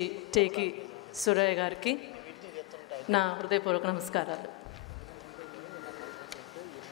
టేకి సురయ్య గారికి నా హృదయపూర్వక నమస్కారాలు.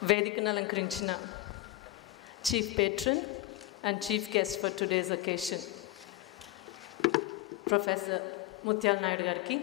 వేదికను అలంకరించిన chief patron and chief guest for today's occasion professor Muthyala Naidu గారికి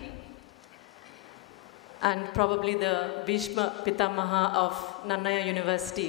and probably the Bhishma Pitamaha of Nannaya University,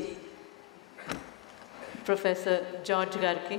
Professor George Garki,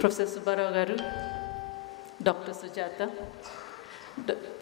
Professor Subbarao Garu, Dr. Sujata,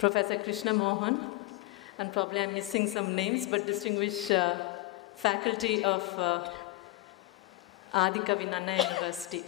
Professor Krishna Mohan, and probably I'm missing some names, but distinguished faculty of adikavinannayauniversity.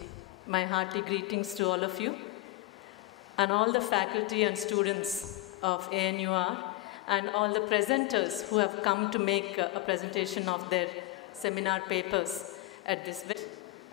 My hearty greetings to all of you, and all the faculty and students of ANUR, and all the presenters who have come to make a presentation of their seminar papers at this event,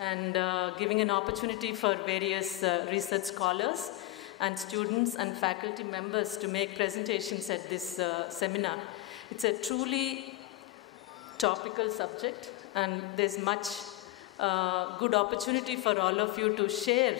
and giving an opportunity for various research scholars and students and faculty members to make presentations at this seminar. It's a truly topical subject, and there's much good opportunity for all of you to share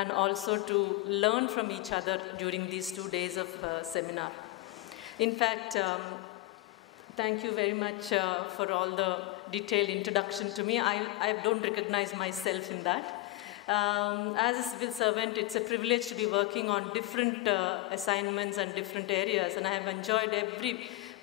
and also to learn from each other during these 2 days of seminar. In fact, thank you very much for all the detailed introduction to me. I don't recognize myself in that. As a civil servant, it's a privilege to be working on different assignments and different areas, and I have enjoyed every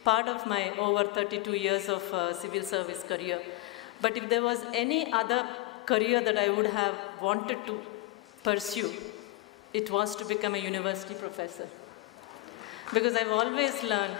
part of my over 32 years of civil service career. But if there was any other career that I would have wanted to pursue, it was to become a university professor. Because I've always learned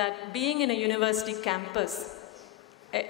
that being in a university campus,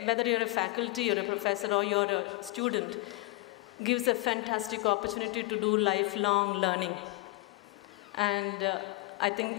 whether you're a faculty or a professor or you're a student, gives a fantastic opportunity to do lifelong learning. And I think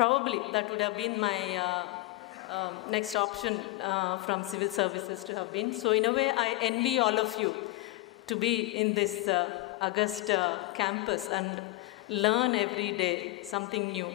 probably that would have been my next option from civil services to have been. So in a way, I envy all of you to be in this august campus and learn every day something new,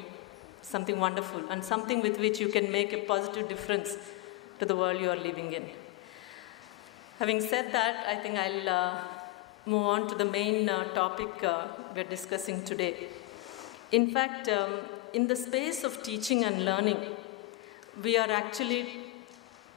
something wonderful, and something with which you can make a positive difference to the world you are living in. Having said that, I think I'll move on to the main topic we're discussing today. In fact, in the space of teaching and learning, we are actually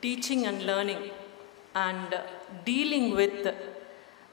teaching and learning and dealing with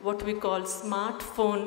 what we call smartphone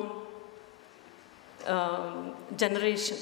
generation.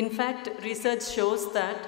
In fact, research shows that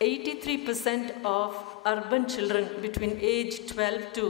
83% of urban children between age 12 to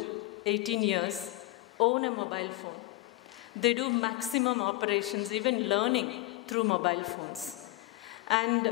18 years own a mobile phone. They do maximum operations, even learning, through mobile phones. And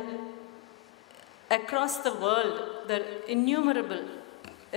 across the world, there are innumerable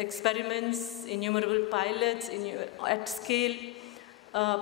experiments, innumerable pilots, at scale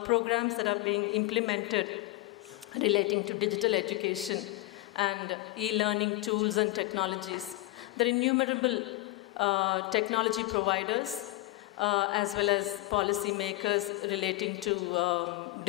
programs that are being implemented relating to digital education and e-learning tools and technologies. There are innumerable technology providers as well as policy makers relating to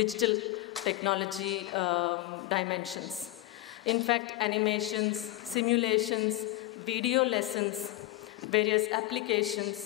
digital technology dimensions. In fact, animations, simulations, video lessons, various applications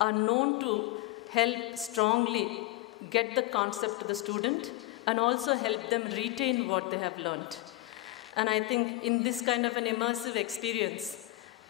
are known to help strongly get the concept to the student and also help them retain what they have learned. And I think in this kind of an immersive experience,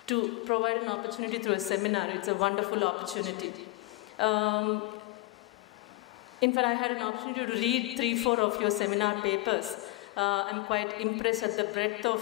to provide an opportunity through a seminar, it's a wonderful opportunity. In fact, I had an opportunity to read 3-4 of your seminar papers. I'm quite impressed at the breadth of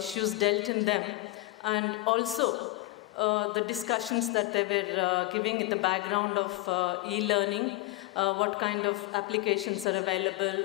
issues dealt in them, and also the discussions that they were giving in the background of e-learning, what kind of applications are available,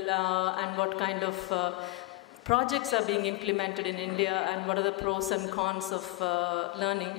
and what kind of projects are being implemented in India, and what are the pros and cons of learning.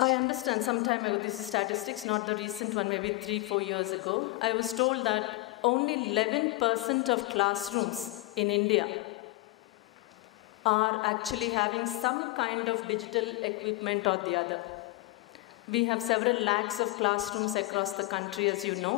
I understand some time ago, this is statistics, not the recent one, maybe 3-4 years ago, I was told that only 11% of classrooms in India are actually having some kind of digital equipment or the other. We have several lakhs of classrooms across the country, as you know,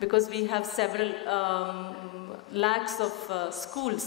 because we have several lakhs of schools,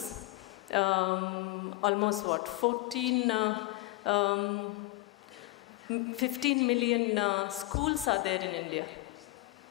almost 14 15 million schools are there in India.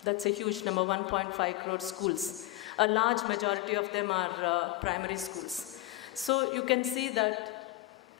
That's a huge number, 1.5 crore schools. A large majority of them are primary schools. So you can see that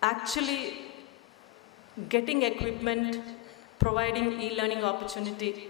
actually getting equipment, providing e-learning opportunity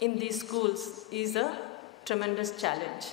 in these schools is a tremendous challenge.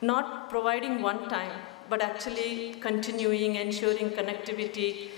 Not providing one time, but actually continuing, ensuring connectivity,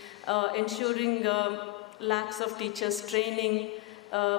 ensuring lacks of teachers training,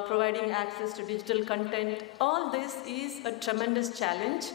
providing access to digital content. All this is a tremendous challenge,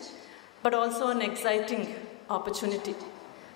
but also an exciting opportunity.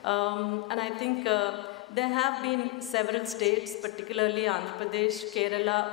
And I think there have been several states, particularly Andhra Pradesh, Kerala,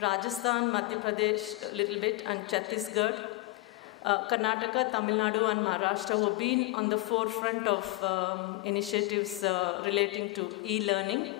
Rajasthan, Madhya Pradesh a little bit, and Chhattisgarh, Karnataka, Tamil Nadu and Maharashtra who have been on the forefront of initiatives relating to e-learning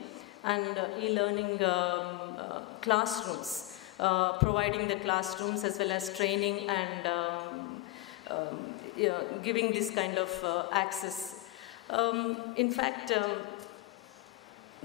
and e-learning classrooms, providing the classrooms as well as training and giving this kind of access. In fact,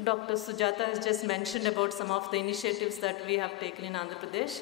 Dr. Sujata has just mentioned about some of the initiatives that we have taken in Andhra Pradesh.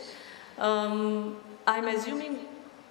I'm assuming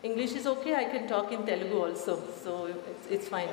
English is okay, I can talk in Telugu also, so it's fine.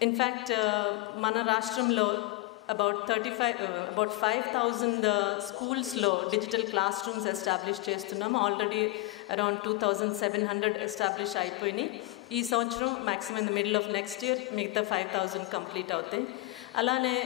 In fact, mana Rashtramlo about 5,000 schools lo digital classrooms established chestunnam. Already around 2,700 established అయిపోయినాయి. ఈ సంవత్సరం maximum in the middle of next year మిగతా 5,000 complete అవుతాయి. అలానే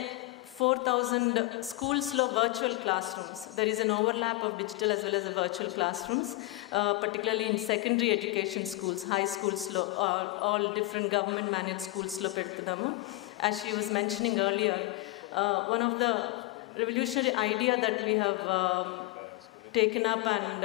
4,000 schools lo virtual classrooms. There is an overlap of digital as well as the virtual classrooms, particularly in secondary education schools, high schools lo, all different government managed schools lo పెడుతున్నాము. As she was mentioning earlier, one of the revolutionary idea that we have taken up and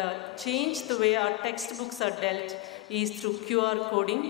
changed the way our textbooks are dealt is through QR coding.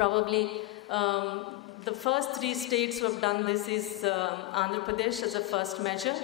Probably the first 3 states who have done this is Andhra Pradesh as a first measure,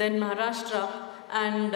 then Maharashtra, and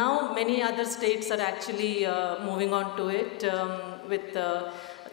now many other states are actually moving on to it with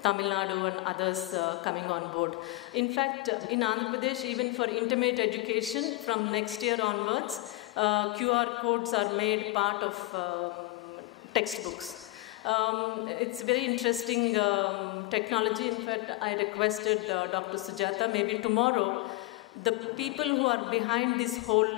Tamil Nadu and others coming on board. In fact, in Andhra Pradesh, even for intermediate education, from next year onwards, QR codes are made part of textbooks. It's very interesting technology. In fact, I requested Dr. Sujata, maybe tomorrow, the people who are behind this whole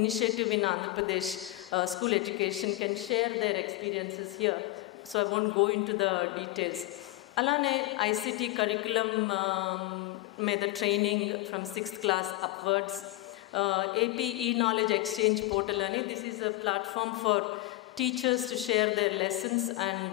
initiative in Andhra Pradesh school education can share their experiences here. So I won't go into the details. Alane ICT curriculum made the training from 6th class upwards. AP e-knowledge exchange portal, this is a platform for teachers to share their lessons and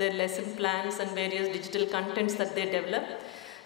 their lesson plans and various digital contents that they develop.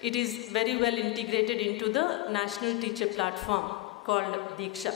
It is very well integrated into the national teacher platform called Diksha.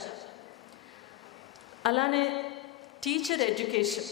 Alane teacher education,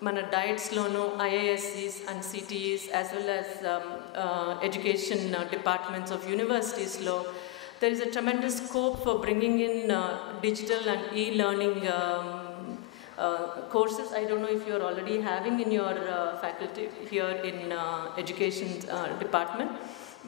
mana diets lono, IISCs and CTEs as well as education departments of universities lo, there is a tremendous scope for bringing in digital and e-learning courses. I don't know if you're already having in your faculty here in education department,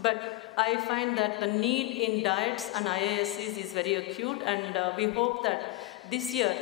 but I find that the need in diets and IISCs is very acute, and we hope that this year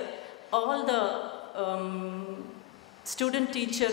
all the student teacher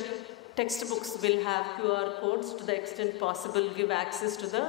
textbooks will have QR codes to the extent possible, give access to the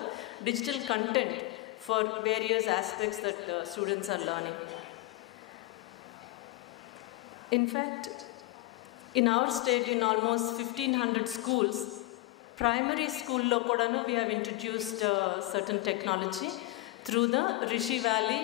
digital content for various aspects that students are learning. In fact, in our state, in almost 1,500 schools, primary school lo kodanu we have introduced certain technology through the Rishi Valley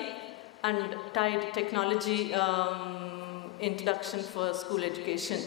and Tide technology introduction for school education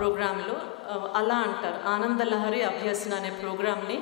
program lo ala antar Ananda Lahari Abhyasana ane program ni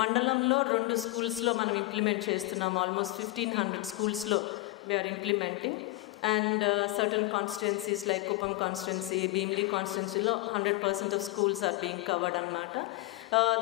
mandalamlo 2 schools lo manam implement chestunnam. Almost 1,500 schools lo we are implementing, and certain constituencies like Kuppam constituency, Beemli constituency lo 100% of schools are being covered anamata.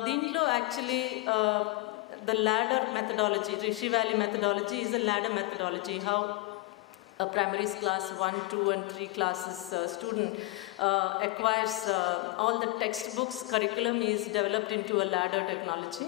Dintlo actually the ladder methodology, Rishi Valley methodology is a ladder methodology, how a primary class 1, 2 and 3 classes student acquires all the textbooks. Curriculum is developed into a ladder technology,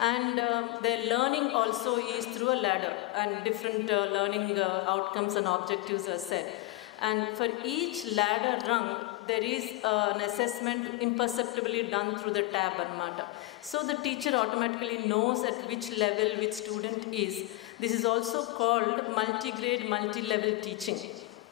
and their learning also is through a ladder, and different learning outcomes and objectives are set. And for each ladder rung, there is an assessment imperceptibly done through the tab anamata. So the teacher automatically knows at which level which student is. This is also called multi-grade, multi-level teaching.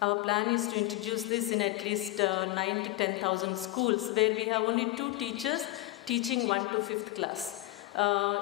Our plan is to introduce this in at least 9 to 10,000 schools, where we have only 2 teachers teaching 1 to 5th class.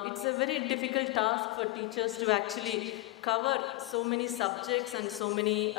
It's a very difficult task for teachers to actually cover so many subjects and so many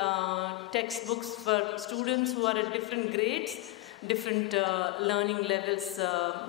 textbooks for students who are at different grades, different learning levels.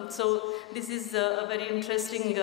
So this is a very interesting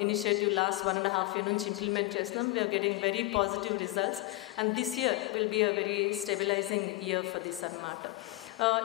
initiative. Last 1.5 years nunchi implement chestam. We are getting very positive results, and this year will be a very stabilizing year for this anamata.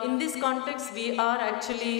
In this context, we are actually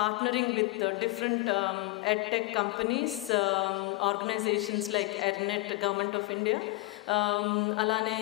partnering with different edtech companies, organizations like EdNet, Government of India, alane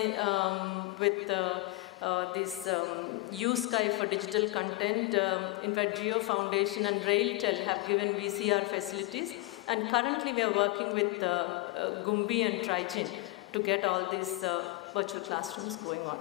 with this U-Sky for digital content. In fact, Geo Foundation and RailTel have given VCR facilities, and currently we are working with Gumbi and Trigin to get all these virtual classrooms going on.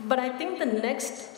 But I think the next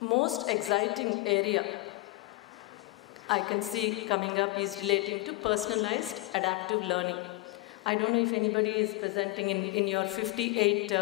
most exciting area I can see coming up is relating to personalized adaptive learning. I don't know if anybody is presenting in your 58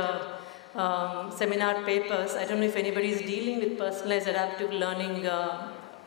seminar papers. I don't know if anybody is dealing with personalized adaptive learning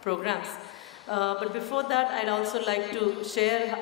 programs. But before that, I'd also like to share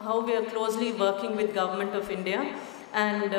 how we are closely working with Government of India and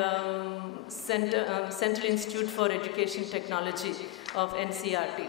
Central Institute for Education Technology of NCRT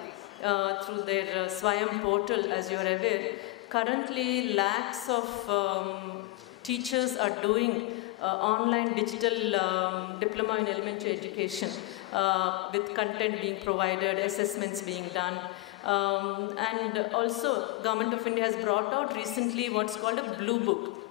through their Swayam portal. As you are aware, currently lakhs of teachers are doing online digital diploma in elementary education with content being provided, assessments being done. And also, Government of India has brought out recently what's called a Blue Book.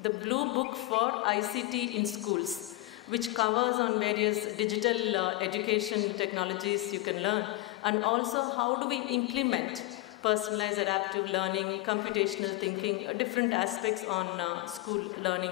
The Blue Book for ICT in schools, which covers on various digital education technologies you can learn, and also how do we implement personalized adaptive learning, computational thinking, different aspects on school learning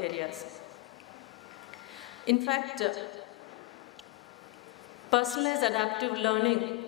areas. In fact, personalized adaptive learning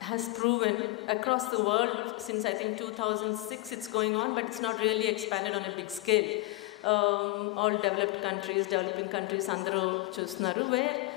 has proven across the world since I think 2006 it's going on, but it's not really expanded on a big scale. All developed countries, developing countries, andaro chustunaru, where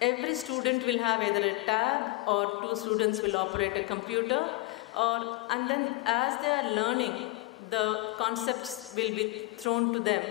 every student will have either a tab or 2 students will operate a computer, and then as they are learning, the concepts will be thrown to them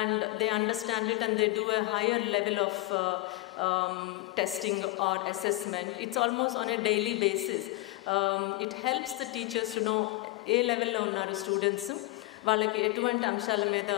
and they understand it and they do a higher level of testing or assessment. It's almost on a daily basis. It helps the teachers to know a level lo unnaru students, వాళ్ళకి ఎటువంటి అంశాల మీద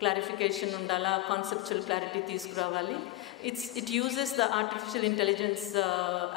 clarification undala, conceptual clarity తీసుకురావాలి. It uses the artificial intelligence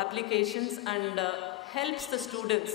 applications and helps the students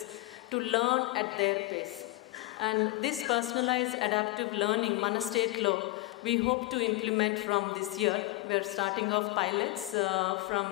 to learn at their pace. And this personalized adaptive learning, mana state lo, we hope to implement from this year. We are starting off pilots from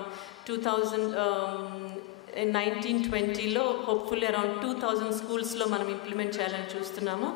2019-20 lo, hopefully around 2,000 schools lo manam implement cheyalani chustunnamo.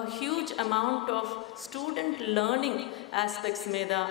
A huge amount of student learning aspects meda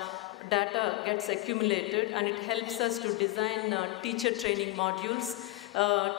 data gets accumulated, and it helps us to design teacher training modules,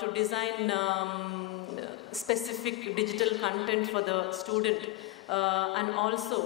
to design specific digital content for the student, and also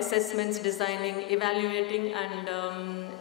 assessments, designing, evaluating and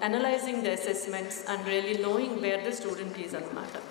analyzing the assessments and really knowing where the student is on the matter.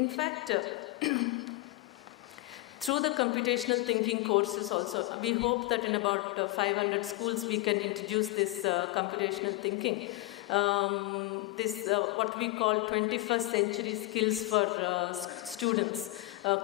In fact, through the computational thinking courses also, we hope that in about 500 schools we can introduce this computational thinking. This what we call 21st century skills for students,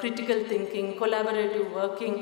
critical thinking, collaborative working,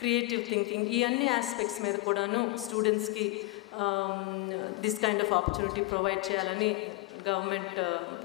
creative thinking. Ee anni aspects మీద కూడాను students ki this kind of opportunity provide cheyalani government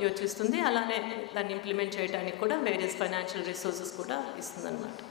yochistundi. Alane danni implement cheyadaniki kuda various financial resources kuda istundi annamata.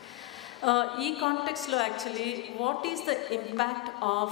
Ee context lo actually what is the impact of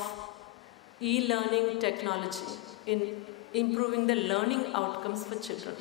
e-learning technology in improving the learning outcomes for children.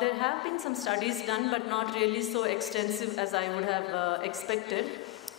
There have been some studies done, but not really so extensive as I would have expected.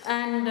And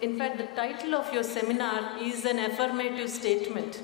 in fact, the title of your seminar is an affirmative statement.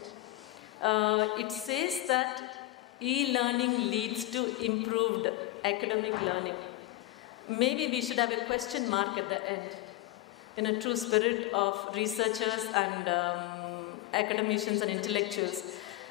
It says that e-learning leads to improved academic learning. Maybe we should have a question mark at the end. In a true spirit of researchers and academicians and intellectuals,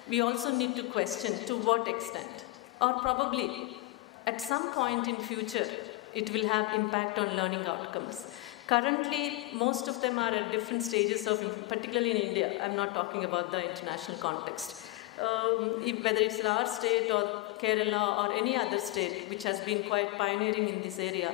we also need to question to what extent, or probably at some point in future, it will have impact on learning outcomes. Currently, most of them are at different stages of, particularly in India, I'm not talking about the international context. Whether it's in our state or Kerala or any other state which has been quite pioneering in this area,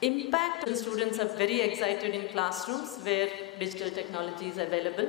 impact on students are very excited in classrooms where digital technology is available.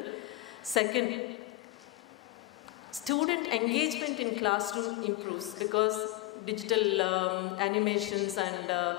Second, student engagement in classroom improves because digital animations and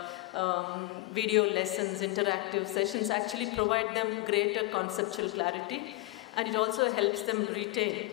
video lessons, interactive sessions actually provide them greater conceptual clarity, and it also helps them retain.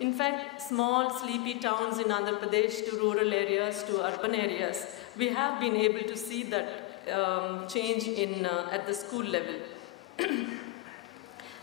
In fact, small sleepy towns in Andhra Pradesh to rural areas to urban areas, we have been able to see that change in, at the school level.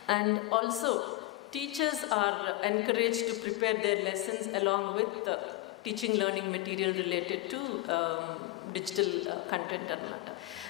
And also, teachers are encouraged to prepare their lessons along with teaching learning material related to digital content.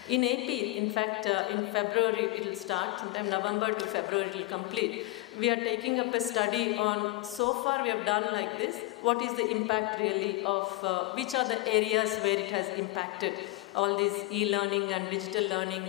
In AP, in fact, in February it will start, sometime November to February it will complete. We are taking up a study on, so far we have done like this, what is the impact really of, which are the areas where it has impacted all these e-learning and digital learning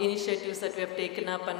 initiatives that we have taken up and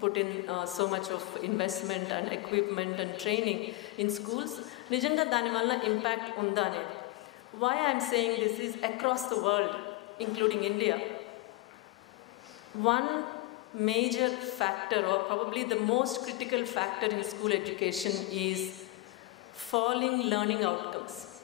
put in so much of investment and equipment and training in schools. Nijanga dani valla impact unda anedi. Why I am saying this is across the world, including India. One major factor, or probably the most critical factor in school education, is falling learning outcomes.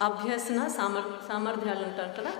Abhyasana samardhyalu antaru kada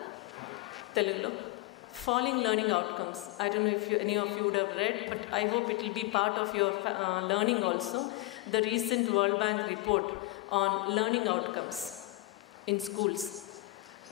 Telugulo. Falling learning outcomes. I don't know if any of you would have read, but I hope it will be part of your learning also. The recent World Bank report on learning outcomes in schools.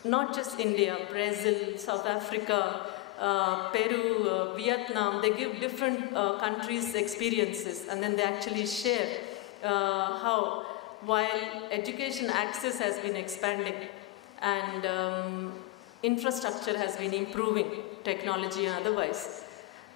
Not just India, Brazil, South Africa, Peru, Vietnam, they give different countries' experiences, and then they actually share how, while education access has been expanding and infrastructure has been improving, technology and otherwise,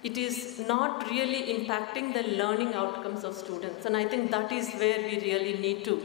it is not really impacting the learning outcomes of students. And I think that is where we really need to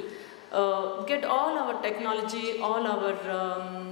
get all our technology, all our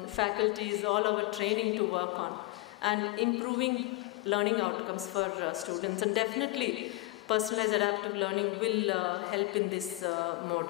faculties, all our training to work on, and improving learning outcomes for students. And definitely, personalized adaptive learning will help in this mode.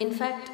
In fact,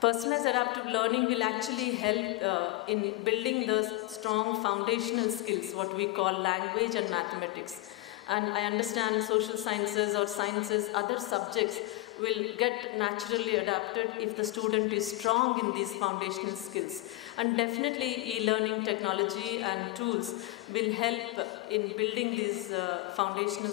personalized adaptive learning will actually help in building the strong foundational skills, what we call language and mathematics. And I understand social sciences or sciences, other subjects will get naturally adapted if the student is strong in these foundational skills. And definitely e-learning technology and tools will help in building these foundational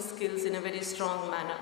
skills in a very strong manner.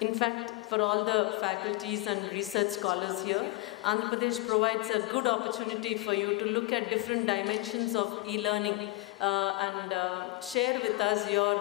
In fact, for all the faculties and research scholars here, Andhra Pradesh provides a good opportunity for you to look at different dimensions of e-learning and share with us your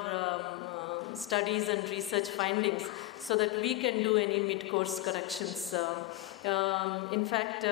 studies and research findings so that we can do any mid-course corrections. In fact,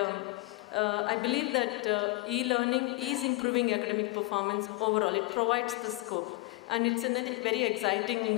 I believe that e-learning is improving academic performance overall. It provides the scope, and it's in a very exciting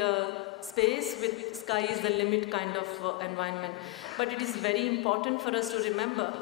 space with sky is the limit kind of environment. But it is very important for us to remember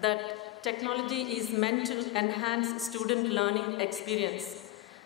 that technology is meant to enhance student learning experience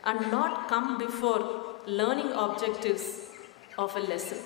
and not come before learning objectives of a lesson.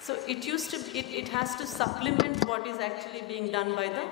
So it has to supplement what is actually being done by the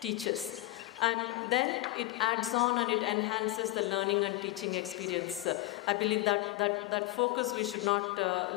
teachers. And then it adds on and it enhances the learning and teaching experience. I believe that focus we should not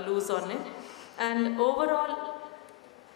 lose on it. And overall,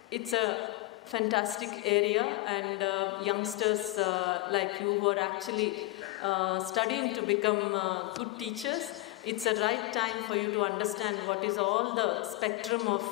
it's a fantastic area, and youngsters like you who are actually studying to become good teachers, it's a right time for you to understand what is all the spectrum of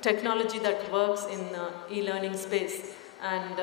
technology that works in e-learning space, and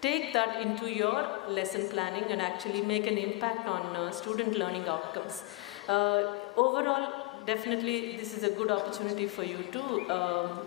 take that into your lesson planning and actually make an impact on student learning outcomes. Overall, definitely this is a good opportunity for you to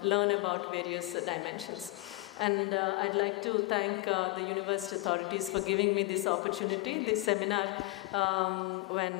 learn about various dimensions. And I'd like to thank the university authorities for giving me this opportunity. This seminar, when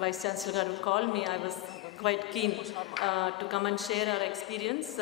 Vice Chancellor Garu called me, I was quite keen to come and share our experience.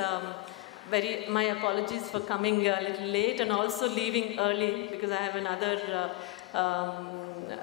My apologies for coming a little late and also leaving early, because I have another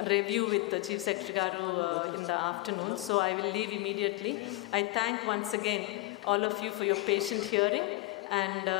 review with the Chief Secretary Garu in the afternoon, so I will leave immediately. I thank once again all of you for your patient hearing, and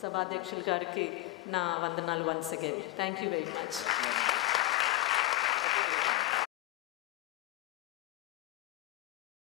Sabhadyakshul Gariki na vandanalu once again. Thank you very much.